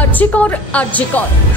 আরজিকর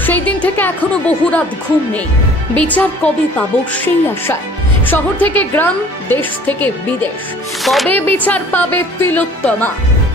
সেই দিন থেকে এখনো বহু রাত ঘুম নেই। বিচার কবে পাবো সেই আশায়, শহর থেকে গ্রাম, দেশ থেকে বিদেশ, কবে বিচার পাবে তিলোত্তমা।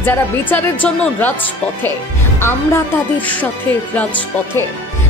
যারা বিচারের জন্য রাজপথে, আমরা তাদের সাথে রাজপথে।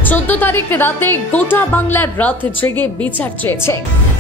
14 তারিখ রাতে গোটা বাংলার রাত জেগে বিচার চেয়েছে।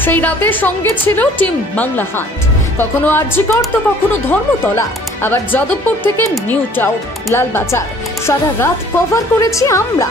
সেই রাতে সঙ্গে ছিল টিম বাংলা হান্ট। কখনো আরজিকর তো কখনো ধর্মতলা, আবার যাদবপুর থেকে নিউ টাউন, লালবাজার। সারা রাত কভার করেছি আমরা।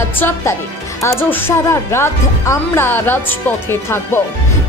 আর 4 তারিখ, আজও সারা রাত আমরা রাজপথে থাকব।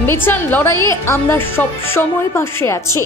বিচার লড়াইয়ে আমরা সব সময় পাশে আছি।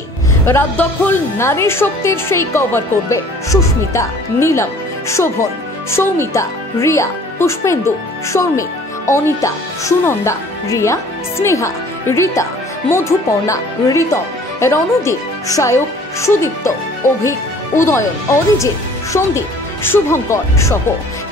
রাত দখল নারী শক্তির সেই কভার করবে সুস্মিতা, নীলম, শোভন, সৌমিতা, রিয়া, পুষ্পেন্দু, শর্মী, অনিতা, সুনন্দা, রিয়া, স্নেহা, রীতা, মধুপর্ণা, ঋতম, রণদীপ, সায়ক, সুদীপ্ত, অভিক, উদয়ন, অরিজিৎ, সন্দীপ, শুভঙ্কর সহ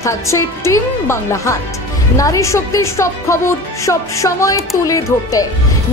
থাকছে টিম বাংলা হান্ট। নারী শক্তির সব খবর সব সময় তুলে ধরতে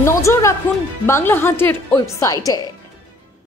নজর রাখুন বাংলা হান্টের ওয়েবসাইটে।